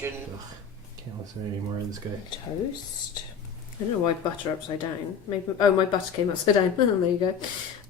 station. Ugh, can't listen any more of this guy. Toast. I don't know why butter upside down. Maybe. Oh, my butter came upside down. There you go.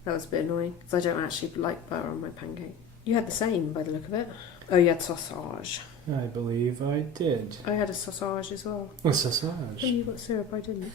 That was a bit annoying because I don't actually like butter on my pancake. You had the same by the look of it. Oh, you had sausage. I believe I did. I had a sausage as well. Oh, sausage. Oh, you got syrup, I didn't.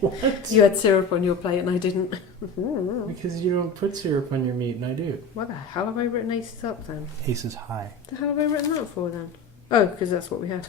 What? You had syrup on your plate and I didn't. Because you don't put syrup on your meat and I do. Why the hell have I written aces up then? Aces high. The hell have I written that for then? Oh, because that's what we had.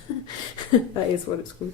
That is what it's called.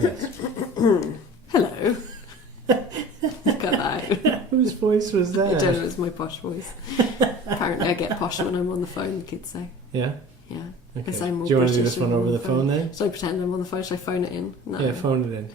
Yes. Hello. Cut that out. Whose voice was that? I don't know, it's my posh voice. Apparently I get posh when I'm on the phone, the kids say. Yeah? Yeah. Okay. I sound more do you want to do British this one when I'm over on the the phone then? Should I pretend I'm on the phone? Should I phone it in? No. Yeah, phone it in.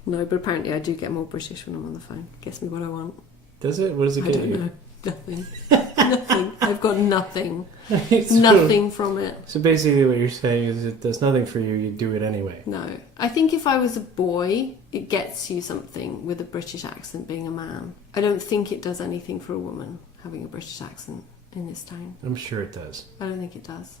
No, but apparently I do get more British when I'm on the phone. Gets me what I want. Does it? What does it I get don't you? know. Nothing. Nothing. I've got nothing. It's Nothing from it. So basically what you're saying is it does nothing for you, you do it anyway. No. I think if I was a boy, it gets you something with a British accent being a man. I don't think it does anything for a woman having a British accent in this town. I'm sure it does. I don't think it does.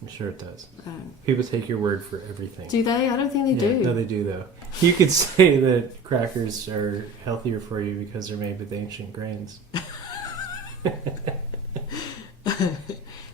I'm sure it does. I don't. People take your word for everything. Do they? I don't think they do. No, they do though. You could say that crackers are healthier for you because they're made with ancient grains.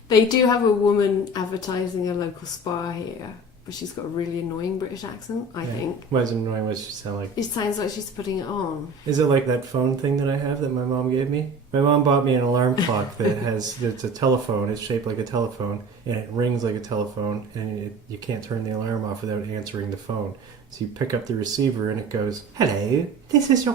They do have a woman advertising a local spa here, but she's got a really annoying British accent, I think. Why is it annoying? What does she sound like? It sounds like she's putting it on. Is it like that phone thing that I have that my mom gave me? My mom bought me an alarm clock that it's a telephone. It's shaped like a telephone, and it rings like a telephone, and you can't turn the alarm off without answering the phone. So you pick up the receiver, and it goes, "Hello, this is your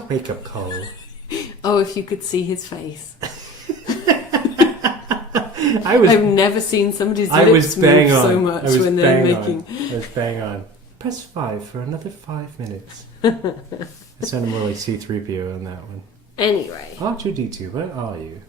wake-up call." Oh, if you could see his face. I've never seen somebody's lips move so much when they're making... I was bang on. Press 5 for another 5 minutes. I sounded more like C-3PO on that one. Anyway. R2-D2, where are you?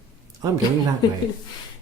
I'm going that way.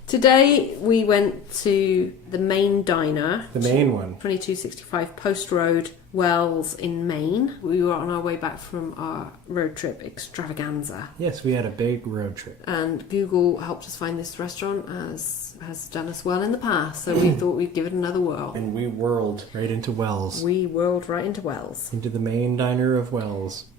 Today we went to the Maine Diner. The main one. 2265 Post Road, Wells in Maine. We were on our way back from our road trip extravaganza. Yes, we had a big road trip. And Google helped us find this restaurant, as has done us well in the past, so we thought we'd give it another whirl. And we whirled right into Wells. We whirled right into Wells. Into the Maine Diner of Wells,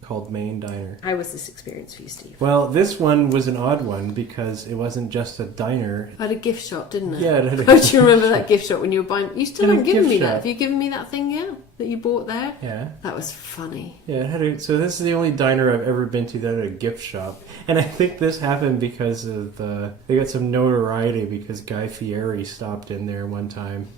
called Maine Diner. How was this experience for you, Steve? Well, this one was an odd one because it wasn't just a diner. I had a gift shop, didn't it? Yeah, it had a Don't you remember that gift shop when you were buying... You still haven't given me shop. that. Have you given me that thing yet? That you bought there? Yeah. That was funny. Yeah, it had a, so this is the only diner I've ever been to that had a gift shop. And I think this happened because of they got some notoriety because Guy Fieri stopped in there one time.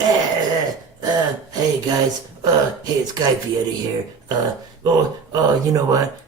Hey guys, hey, it's Guy Fieri here. You know what?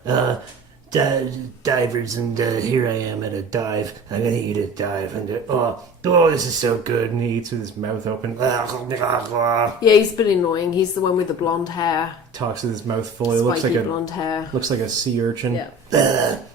Divers, and here I am at a dive. I'm gonna eat a dive, and this is so good. And he eats with his mouth open. Yeah, he's been annoying. He's the one with the blonde hair. Talks with his mouth full. He Spiky looks like blonde hair. Looks like a sea urchin. Yeah.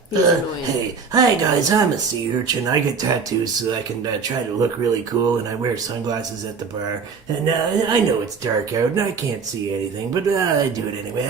He's annoying. Hey, hi guys, I'm a sea urchin. I get tattoos so I can try to look really cool, and I wear sunglasses at the bar. And I know it's dark out, and I can't see anything, but I do it anyway.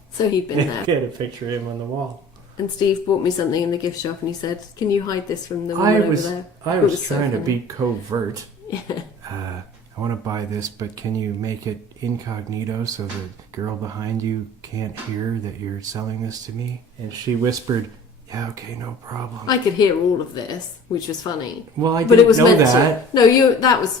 So he'd been there. He had a picture of him on the wall. And Steve bought me something in the gift shop and he said, can you hide this from the woman over there? I was trying to be covert. Yeah. I want to buy this, but can you make it incognito so the girl behind you can't hear that you're selling this to me? And she whispered, yeah, okay, no problem. I could hear all of this, which was funny. Well, I but didn't it was know meant that. To. No, that was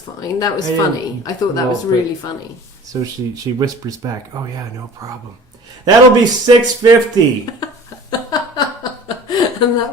fine. That was funny. I thought that was really funny. So she whispers back, oh yeah, no problem. That'll be $6.50. And that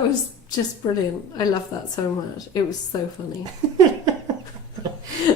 was just brilliant. I love that so much. It was so funny.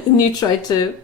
And you tried to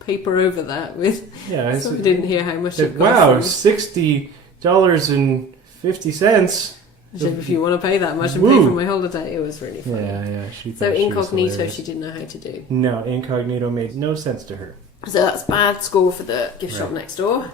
paper over that with. Yeah, so I didn't hear how much it cost. Wow, $60.50. If you want to pay that much and pay for my holiday, it was really funny. Yeah. So incognito, she didn't know how to do. No, incognito made no sense to her. So that's bad score for the gift shop next door.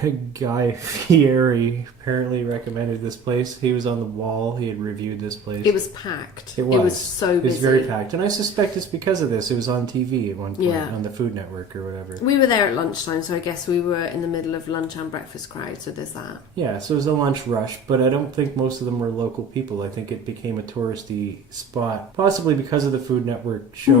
Guy Fieri apparently recommended this place. He was on the wall. He had reviewed this place. It was packed. It was so busy. It was very packed. And I suspect it's because of this. It was on TV at one point, on the Food Network or whatever. We were there at lunchtime, so I guess we were in the middle of lunch and breakfast crowd, so there's that. Yeah, so it was a lunch rush, but I don't think most of them were local people. I think it became a touristy spot, possibly because of the Food Network show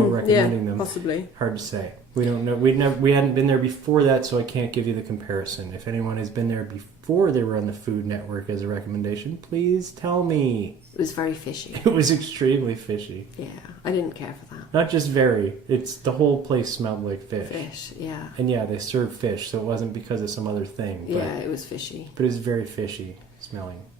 recommending them. Possibly. Hard to say. We don't know. We hadn't been there before that, so I can't give you the comparison. If anyone has been there before they were on the Food Network as a recommendation, please tell me. It was very fishy. It was extremely fishy. Yeah, I didn't care for that. Not just very. It's the whole place smelled like fish. Fish, yeah. And yeah, they served fish, so it wasn't because of some other thing. But, yeah, it was fishy. But it was very fishy smelling.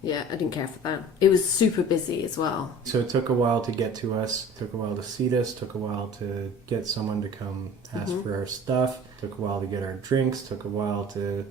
Yeah, I didn't care for that. It was super busy as well. So it took a while to get to us, took a while to seat us, took a while to get someone to come ask for our stuff, took a while to get our drinks, took a while. There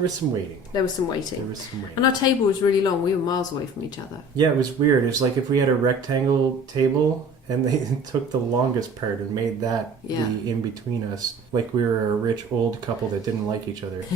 was some waiting. And our table was really long. We were miles away from each other. Yeah, it was weird. It was like if we had a rectangle table and they took the longest part and made that be in between us. Like we were a rich old couple that didn't like each other.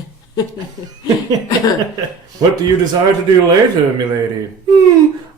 What do you desire to do later, milady?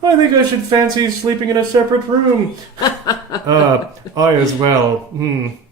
I think I should fancy sleeping in a separate room. I as well.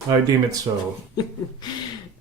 I deem it so.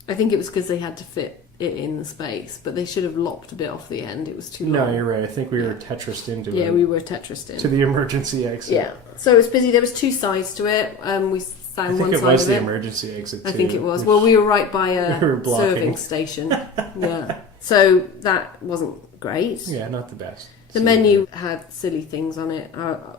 I think it was because they had to fit it in the space, but they should have lopped a bit off the end. It was too long. No, you're right. I think we were Tetrised into it. Yeah, we were Tetrised in. To the emergency exit. Yeah. So it was busy. There was two sides to it. We found one side of it. I think it was the emergency exit too. I think it was. Well, we were right by a serving station. Yeah. So that wasn't great. Yeah, not the best. The menu had silly things on it.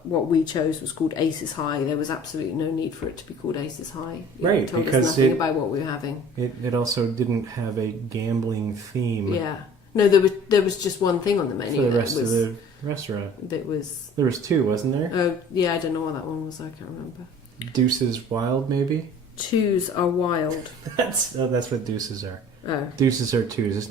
What we chose was called Aces High. There was absolutely no need for it to be called Aces High. It told us nothing about what we were having. It also didn't have a gambling theme. Yeah. No, there was just one thing on the menu. For the rest of the restaurant. There was two, wasn't there? Oh, yeah, I don't know what that one was. I can't remember. Deuces Wild, maybe? Twos are wild. That's what deuces are. Oh. Deuces are twos. It's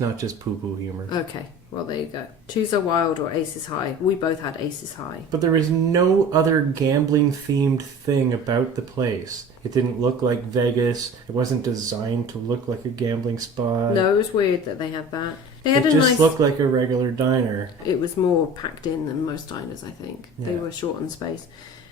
not just poo-poo humor. Okay. Well, there you go. Twos are wild or Aces High. We both had Aces High. But there was no other gambling-themed thing about the place. It didn't look like Vegas. It wasn't designed to look like a gambling spot. No, it was weird that they had that. It just looked like a regular diner. It was more packed in than most diners, I think. Yeah. They were short on space.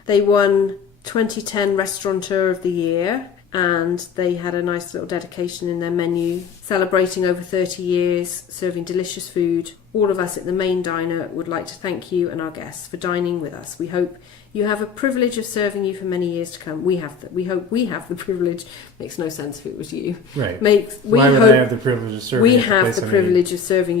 They won 2010 Restaurateur of the Year. And they had a nice little dedication in their menu, celebrating over 30 years, serving delicious food. All of us at the Maine Diner would like to thank you and our guests for dining with us. We hope you have a privilege of serving you for many years to come. We hope we have the privilege. Makes no sense if it was you. Right. Why would I have the privilege of serving? We have the privilege of serving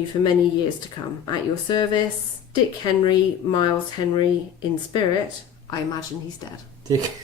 you for many years to come. At your service, Dick Henry, Miles Henry in spirit. I imagine he's dead. Dick.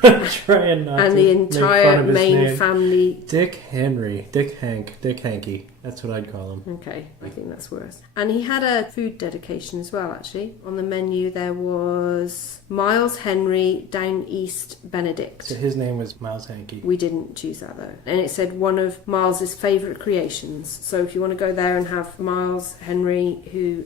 Trying not and to the entire Maine family. Dick Henry, Dick Hanky. That's what I'd call him. Okay, I think that's worse. And he had a food dedication as well, actually. On the menu there was Miles Henry Down East Benedict. So his name was Miles Hanky. We didn't choose that though. And it said one of Miles's favourite creations. So if you want to go there and have Miles Henry, who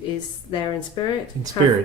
is there in spirit.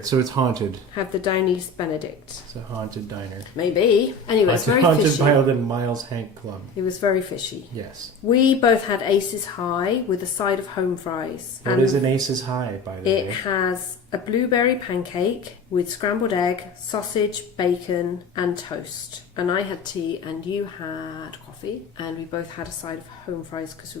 So it's haunted. Have the Down East Benedict. It's a haunted diner. Maybe. Anyway, it's very haunted fishy. Haunted by the Miles Hank Club. It was very fishy. Yes. We both had Aces High with a side of home fries. What is an Aces High, by the way? It has a blueberry pancake with scrambled egg, sausage, bacon and toast. And I had tea and you had coffee. And we both had a side of home fries because we're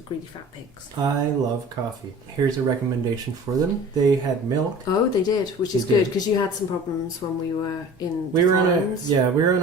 greedy fat pigs. I love coffee. Here's a recommendation for them. They had milk. Oh, they did, which is good because you had some problems when we were in we were on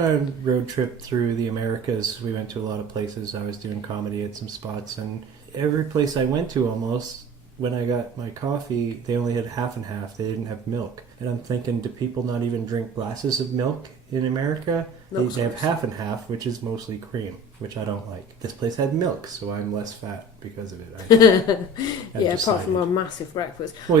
a road trip through the Americas. We went to a lot of places. I was doing comedy at some spots, and every place I went to almost, when I got my coffee, they only had half and half. They didn't have milk. And I'm thinking, do people not even drink glasses of milk in America? They have half and half, which is mostly cream, which I don't like. This place had milk, so I'm less fat because of it. Yeah, apart from our massive breakfast. Well,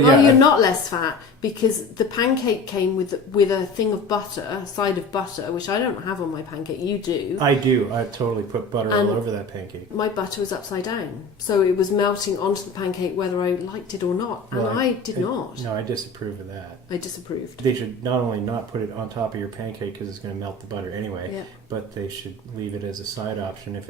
yeah, you're not less fat because the pancake came with a thing of butter, a side of butter, which I don't have on my pancake. You do. I do. I totally put butter all over that pancake. My butter was upside down, so it was melting onto the pancake whether I liked it or not, and I did not. No, I disapprove of that. I disapproved. They should not only not put it on top of your pancake because it's going to melt the butter anyway, but they should leave it as a side option if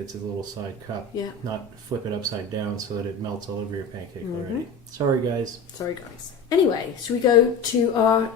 it's a little side cup. Yeah. Not flip it upside down so that it melts all over your pancake already. Sorry, guys. Sorry, guys. Anyway, should we go to our...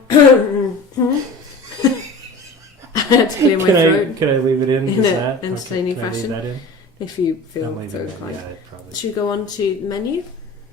I had to clear my throat. Can I leave it in? In a entertaining fashion. Can I leave that in? If you feel I'll leave so it in. inclined. Yeah, probably. Should we go on to the menu?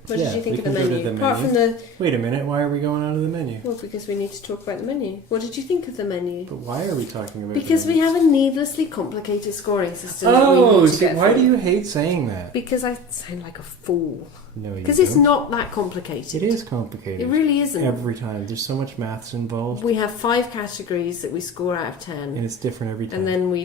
What did you think of the we can go menu? to the Apart menu. from the... Wait a minute, why are we going on to the menu? Well, because we need to talk about the menu. What did you think of the menu? But why are we talking about Because the we menu? have a needlessly complicated scoring system. that we Oh, need to get why through. do you hate saying that? Because I sound like a fool. No, you Because don't. it's not that complicated. It is complicated. It really isn't. Every time. There's so much maths involved. We have 5 categories that we score out of 10. And it's different every time. And then we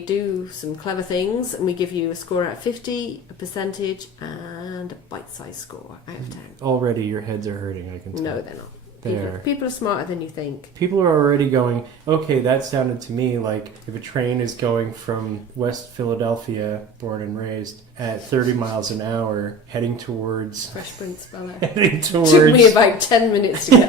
do some clever things and we give you a score out of 50, a percentage, and a bite-sized score out of 10. Already your heads are hurting, I can tell. No, they're not. They are. People are smarter than you think. People are already going, okay, that sounded to me like if a train is going from West Philadelphia, born and raised, at 30 miles an hour, heading towards... Fresh Prince Bel Air. Heading towards... Took me about 10 minutes to get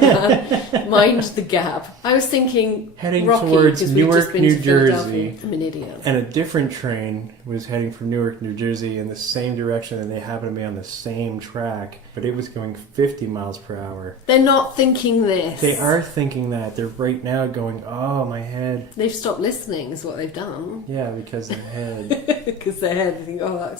that. Mind the gap. I was thinking heading Rocky, towards 'cause we'd just Newark, been New to Philadelphia. Jersey. I'm an idiot. And a different train was heading from Newark, New Jersey in the same direction, and they happened to be on the same track, but it was going 50 miles per hour. They're not thinking this. They are thinking that. They're right now going, oh, my head. They've stopped listening is what they've done. Yeah, because their head. Because their head, they think, oh, that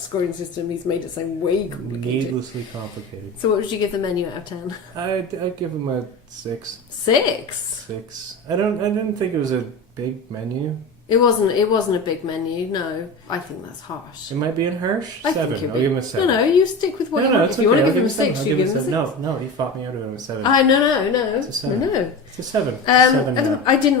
scoring system, he's made it sound way complicated. Needlessly complicated. So what would you give the menu out of 10? I'd give them a 6. 6? 6. I didn't think it was a big menu. It wasn't a big menu, no. I think that's harsh. Am I being harsh? I 7. think you're I'll give him a 7. No, you stick with what you want. It's If you want okay. to I'll give him a 6, you give him a 6. No, he fought me out of it with a 7. No. It's a 7. No. It's a 7. It's a 7 now. I didn't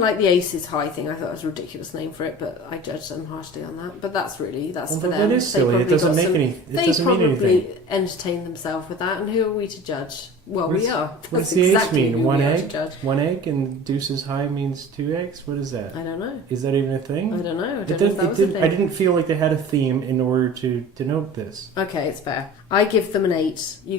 like the Aces High thing. I thought it was a ridiculous name for it, but I judged them harshly on that. But that's for them. That is silly. It doesn't make any. It doesn't mean anything. They probably entertained themselves with that, and who are we to judge? Well, we are. What's That's the exactly ace mean? who One we are to egg? judge. 1 egg and deuces high means 2 eggs? What is that? I don't know. Is that even a thing? I don't know. I don't know if that was a thing. I didn't feel like they had a theme in order to denote this. Okay, it's fair. I give them an 8. You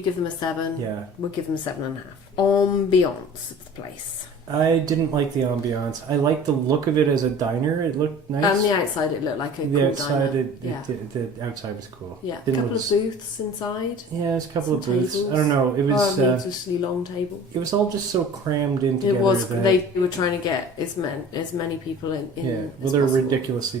give them a 7. Yeah. We'll give them a 7.5. Ambiance of the place. I didn't like the ambiance. I liked the look of it as a diner. It looked nice. On the outside, it looked like a The cool outside, diner. the outside was cool. Yeah, a Didn't couple look of booths inside. Yeah, there's a couple Some of booths. tables. I don't know. It was. a needlessly long table. It was all just so crammed in together. It was. that- They were trying to get as many people in. Yeah, well, as they're possible. ridiculously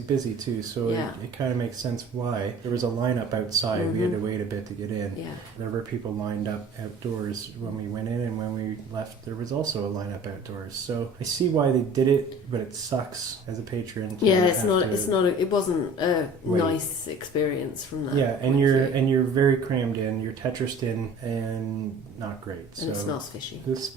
busy too, so Yeah. it kind of makes sense why. There was a lineup outside. We had to wait a bit to get in. Yeah. There were people lined up outdoors when we went in, and when we left, there was also a lineup outdoors. So I see why they did it, but it sucks as a patron. to Yeah, it's have not. to It's not. It wasn't a wait. nice experience from that. Yeah, and point you're of view. and you're very crammed in. You're Tetrised in, and not great. And it So smells fishy. the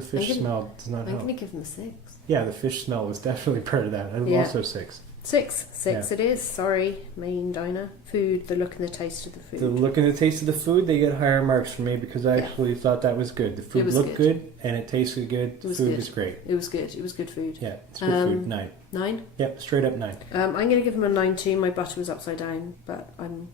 fish I'm gonna- smell does not I'm help. going to give them a 6. Yeah, the fish smell was definitely part of that. And Yeah. also 6. 6 Yeah. it is. Sorry, Maine Diner. Food, the look and the taste of the food. The look and the taste of the food, they get higher marks from me because I actually thought that was good. The food was looked good. good and it tasted good. The was food good. was great. It was good. It was good food. Yeah, it's good food. 9. 9. Yep, straight up 9. I'm going to give them a 9 too. My butter was upside down, but I'm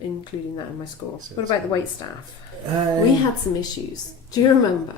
including that in my score. So What it's about the wait staff? Uh, We had some issues. Do you remember?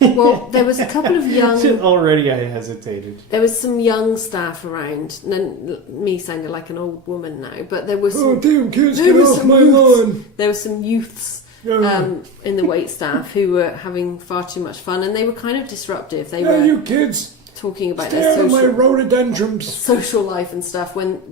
Well, there was a couple of young. Already I hesitated. There was some young staff around. And then me sounded like an old woman now, but there was. Some, damn kids, there was some youths. lawn! There were some youths in the wait staff who were having far too much fun, and they were kind of disruptive. They were kids! talking about their social rhododendrons! social life and stuff when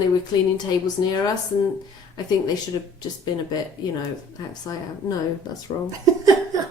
they were cleaning tables near us, and I think they should have just been a bit, outside out. No, that's wrong.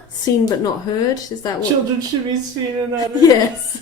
Seen but not heard. Is that what? Children should be seen and not heard. Yes.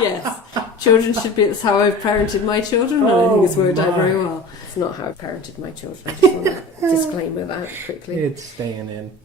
Yes. Children should be. That's how I've parented my children. And I think it's worked out very well. It's not how I've parented my children. I just want to disclaimer that quickly. It's staying in.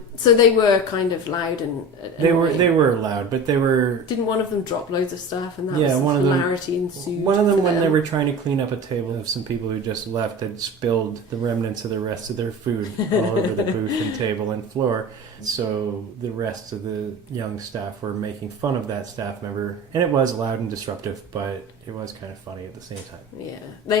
So they were kind of loud and They annoying. were loud, but they were... Didn't one of them drop loads of stuff, and that Yeah, was one of them- hilarity ensued. One of them, for when they were trying to clean up a table of some people who just left, had spilled the remnants of the rest of their food all over the booth and table and floor. So the rest of the young staff were making fun of that staff member, and it was loud and disruptive, but it was kind of funny at the same time. Yeah, they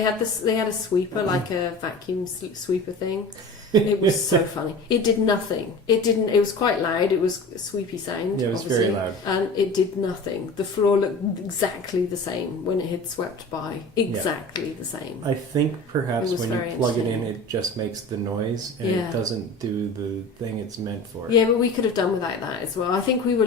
had this. They had a sweeper, like a vacuum sweeper thing, It was so funny. It did nothing. It was quite loud. It was a sweepy sound. Yeah, it was obviously, very loud. and it did nothing. The floor looked exactly the same when it had swept by. Exactly the same. I think perhaps It was when you very plug it in, entertaining. it just makes the noise and Yeah. it doesn't do the thing it's meant for. Yeah, but we could have done without that as well. I think we were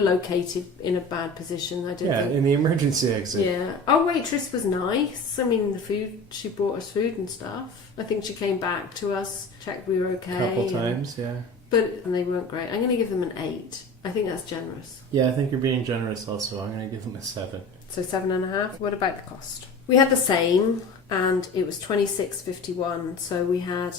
located in a bad position. I didn't think. In the emergency exit. Yeah. Our waitress was nice. I mean, the food, she brought us food and stuff. I think she came back to us, checked we were okay. A couple and- times, yeah. and they weren't great. I'm going to give them an 8. I think that's generous. Yeah, I think you're being generous also. I'm going to give them a 7. So 7.5. What about the cost? We had the same, and it was $26.51. So we had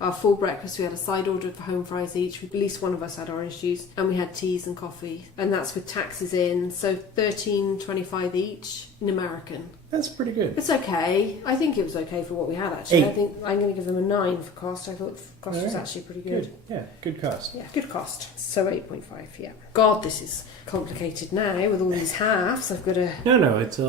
our full breakfast. We had a side order of home fries each. At least one of us had orange juice, and we had teas and coffee, and that's with taxes in. So $13.25 each in American. That's pretty good. It's okay. I think it was okay for what we had. Actually, 8. I think I'm going to give them a 9 for cost. I thought the cost was Alright. actually pretty good. Yeah, good cost. Yeah, good cost. So 8.5, yeah. God, this is complicated now with all these halves I've got to No, it's all,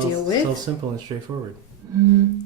deal with. it's all simple and straightforward.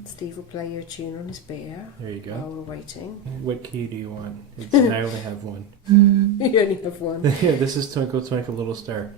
Steve will play you a tune on his beer There you go. while we're waiting. What key do you want? I only have one. You only have one. Yeah, this is Twinkle Twinkle Little Star.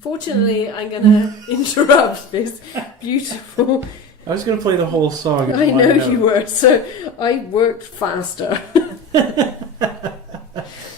Fortunately, I'm going to interrupt this beautiful... I was going to play the whole song. I know you were, so I worked faster.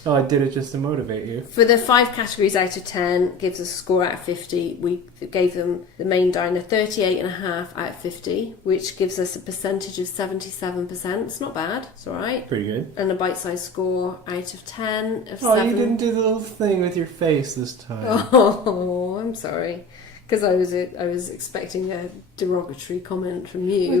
Oh, I did it just to motivate you. For the 5 categories out of 10, gives us a score out of 50. We gave them the Maine Diner 38.5 out of 50, which gives us a percentage of 77%. It's not bad. It's all right. Pretty good. And a bite-sized score out of 10 of 7. Oh, you didn't do the little thing with your face this time. Oh, I'm sorry. Because I was expecting a derogatory comment from you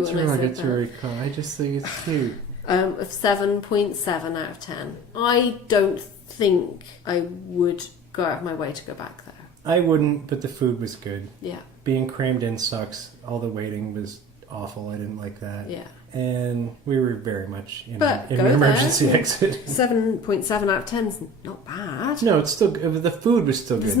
What's when I said derogatory? that. I just think it's cute. Of 7.7 out of 10. I don't think I would go out of my way to go back there. I wouldn't, but the food was good. Yeah, Being crammed in sucks. All the waiting was awful. I didn't like that. yeah. And we were very much in But an go there. emergency exit. 7.7 out of 10 is not bad. No, it's still the food was still There's good.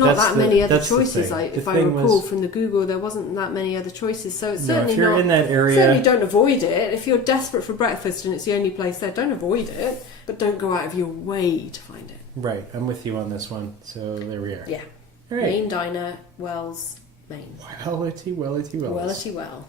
not That's that many other that's the choices. thing. If The I thing recall was- from the Google, there wasn't that many other choices. So it's No, certainly if you're not. in that area, Certainly don't avoid it. If you're desperate for breakfast and it's the only place there, don't avoid it. But don't go out of your way to find it. right? I'm with you on this one. So there we are. Yeah. All right. Maine Diner, Wells, Maine. Wellity, Wells. Wellity Wells.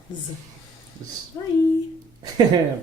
It's- Bye.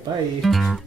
Bye.